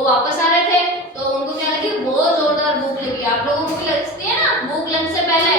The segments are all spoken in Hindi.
वो वापस आ रहे थे तो उनको क्या लगी, बहुत जोरदार भूख लगी। आप लोगों को लगती है ना भूख लंच से पहले,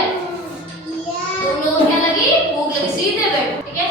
तो उन लोगों को क्या लगी, भूख लगी। सीधे बैठो, ठीक है।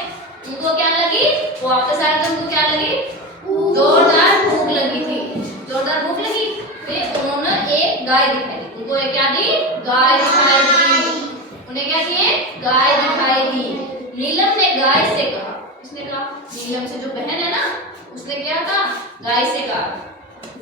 उनको क्या लगी, वो वापस आए थे, उनको क्या लगी, जोरदार भूख लगी थी, जोरदार भूख लगी। फिर उन्होंने एक गाय दिखाई दी, उनको एक क्या दी, गाय दिखाई दी। उन्हें क्या दिए, गाय दिखाई दी। नीलम ने गाय से कहा, उसने कहा, नीलम से जो बहन है ना, उसने क्या कहा, गाय से कहा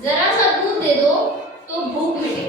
जरा सा दूध दे दो तो भूख मिटे।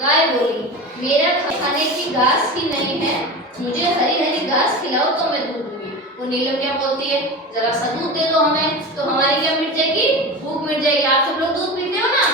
गाय बोली, मेरा खाने की घास ही नहीं है, मुझे हरी हरी घास खिलाओ तो मैं दूध दूंगी। वो नीलम क्या बोलती है, जरा सा दूध दे दो हमें तो हमारी क्या मिट जाएगी, भूख मिट जाएगी। आप सब लोग दूध पीते हो ना?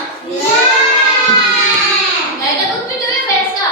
गाय का दूध पीते हो, भैंस का?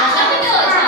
ऐसा पीते हो? अच्छा,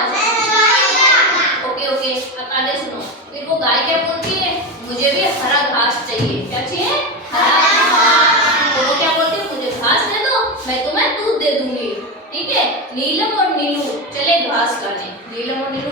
ओके ओके। अब आगे सुनो। फिर वो गाय क्या बोलती है, मुझे भी हरा घास चाहिए। क्या चाहिए, हरा घास। तो वो क्या बोलती है, मुझे घास दे दो, मैं तुम्हें दूध दे दूंगी। ठीक है। नीलम और नीलू चले घास लाने। नीलम और नीलू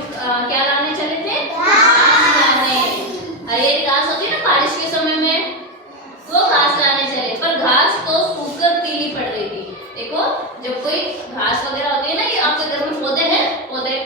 क्या लाने चले थे, घास लाने। हरी घास होती है ना बारिश के समय में, वो घास लाने चले। पर घास तो सूखकर पीली पड़ रही थी। देखो जब कोई घास वगैरह होती है ना, ये आपके घर में पौधे हैं, पौधे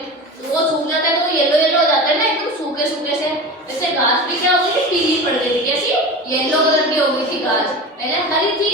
वो सूख जाता है तो वो येलो येलो हो जाता है ना, एकदम सूखे सूखे से। वैसे घास भी क्या हो गई, पीली पड़ गई थी। कैसी, येलो कलर की हो गई थी घास। पहले हरी थी,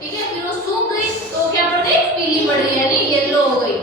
ठीक है, फिर वो सूख गई तो क्या पड़ गई, पीली पड़ गई, यानी येलो हो गई।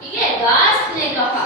ठीक है। घास ने कहा,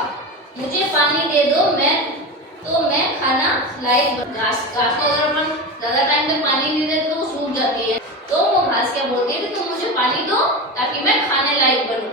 मुझे पानी दे दो, मैं खाना लायक बन। घास को अगर अपन ज्यादा टाइम तक पानी नहीं देते तो वो सूख जाती है। तो वो घास क्या बोलती है कि तुम मुझे पानी दो ताकि मैं खाने लायक बनूं।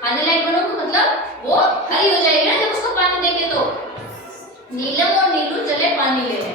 खाने लायक बनूं तो मतलब वो हरी हो जाएगी ना जब उसको पानी देंगे तो। नीलम और नीलू चले पानी लेने।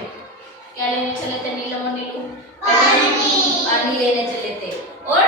क्या लेने चले थे नीलम और नीलू? पानी लेने चले थे। और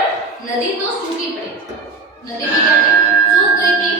नदी तो सूखी पड़ी थी, नदी भी क्या थी, सूख गई थी।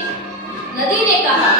नदी ने कहा,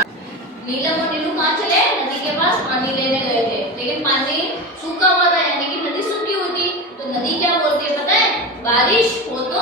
नीलम और नीलू कहाँ चले, नदी के पास पानी लेने गए थे, लेकिन पानी सूखा हुआ था, यानी कि नदी सूखी हुई थी। तो नदी क्या बोलती है पता है, बारिश हो तो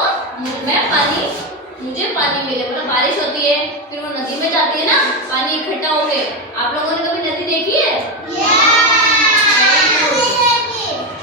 मुझे पानी मिले। मतलब बारिश होती है, फिर वो नदी में जाती है ना पानी इकट्ठा होके। आप लोगों ने कभी नदी देखी है?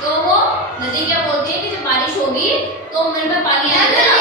तो वो नदी क्या बोलती है कि जब बारिश होगी तो मेरे में पानी आएगा ना।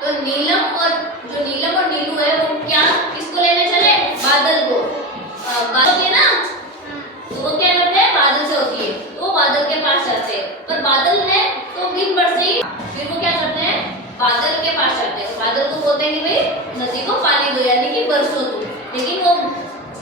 तो नीलम और नीलू है वो क्या, किसको लेने चले, बादल को। बादल होती है ना, तो वो क्या करते हैं, बादल से होती है, तो वो बादल के पास जाते हैं। पर बादल ने तो दिन भर से ही, फिर वो क्या करते हैं, बादल के पास जाते हैं। तो बादल को बोलते हैं कि भाई नदी को पानी दो, यानी कि बरसो तू। लेकिन वो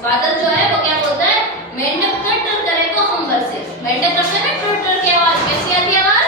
बादल जो है वो क्या बोलता है, मेंढक टर करे तो हम बरसे। मेंढक करते हैं ना टर की आवाज, कैसी आती है आवाज,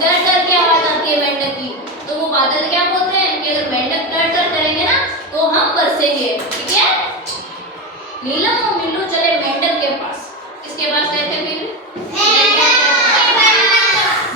टर की आवाज आती है मेंढक की। तो वो बादल क्या बोलते हैं कि अगर मेंढक टर करेंगे ना तो हम बरसेंगे। ठीक है। नीलम और नीलू चले मेंढक के पास। किसके पास गए थे फिर,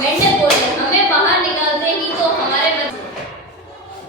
मेंढक बोले, हमें बाहर निकालते ही तो हमारे बच्चे।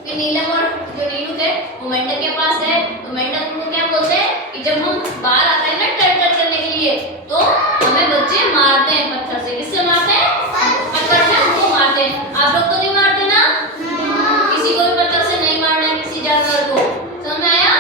फिर नीलम और जो नीलू थे वो मेंढक के पास गए। तो मेंढक उनको क्या बोलते हैं कि जब हम बाहर आते हैं ना टर करने के लिए तो हमें बच्चे मारते हैं पत्थर से। किससे मारते हैं, पत्थर से हमको मारते हैं। आप लोग तो नहीं मारते ना? किसी को भी पत्थर से नहीं मारना है, किसी जानवर को। समझ में आया?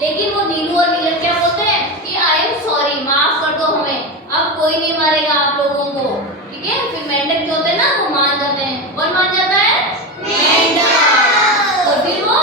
लेकिन वो नीलू और नीलम क्या बोलते हैं कि आई एम सॉरी, माफ कर दो हमें, अब कोई नहीं मारेगा आप लोगों को। ठीक है। फिर मेंढक जो होते हैं ना वो मान जाते हैं। कौन मान जाता है, मेंढक। और फिर वो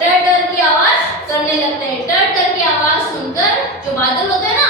टर की आवाज करने लगते हैं। टर की आवाज सुनकर जो बादल होते हैं ना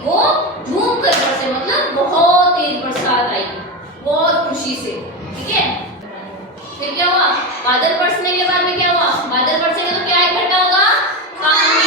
वो झूम कर बरसे, मतलब बहुत तेज बरसात आई, बहुत खुशी से। ठीक है। फिर क्या हुआ, बादल बरसने के बाद में क्या हुआ, बादल बरसेंगे तो क्या इकट्ठा होगा, पानी।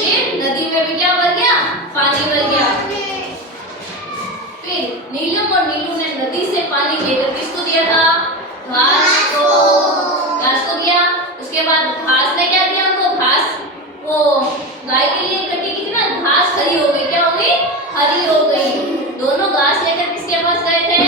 फिर नदी में भी क्या भर गया, पानी भर गया। फिर नीलम और नीलू ने नदी से पानी लेकर किसको दिया था, घास को दिया। उसके बाद घास ने क्या दिया उनको, घास वो गाय के लिए इकट्ठी की थी ना, घास हरी हो गई। क्या हो गई, हरी हो गई। दोनों घास लेकर किसके पास गए थे,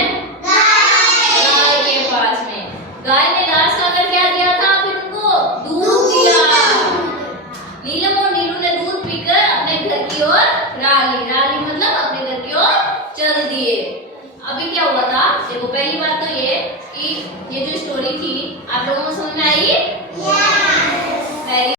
गाय के पास में। गाय ने घास खाकर क्या दिया था, फिर उनको दूध दिया। नीलम और नीलू ने दूध पीकर अपने घर की ओर राली मतलब अपने घर की ओर चल दिए। अभी क्या हुआ था, देखो पहली बात तो ये कि ये जो स्टोरी थी आप लोगों को समझ में आई?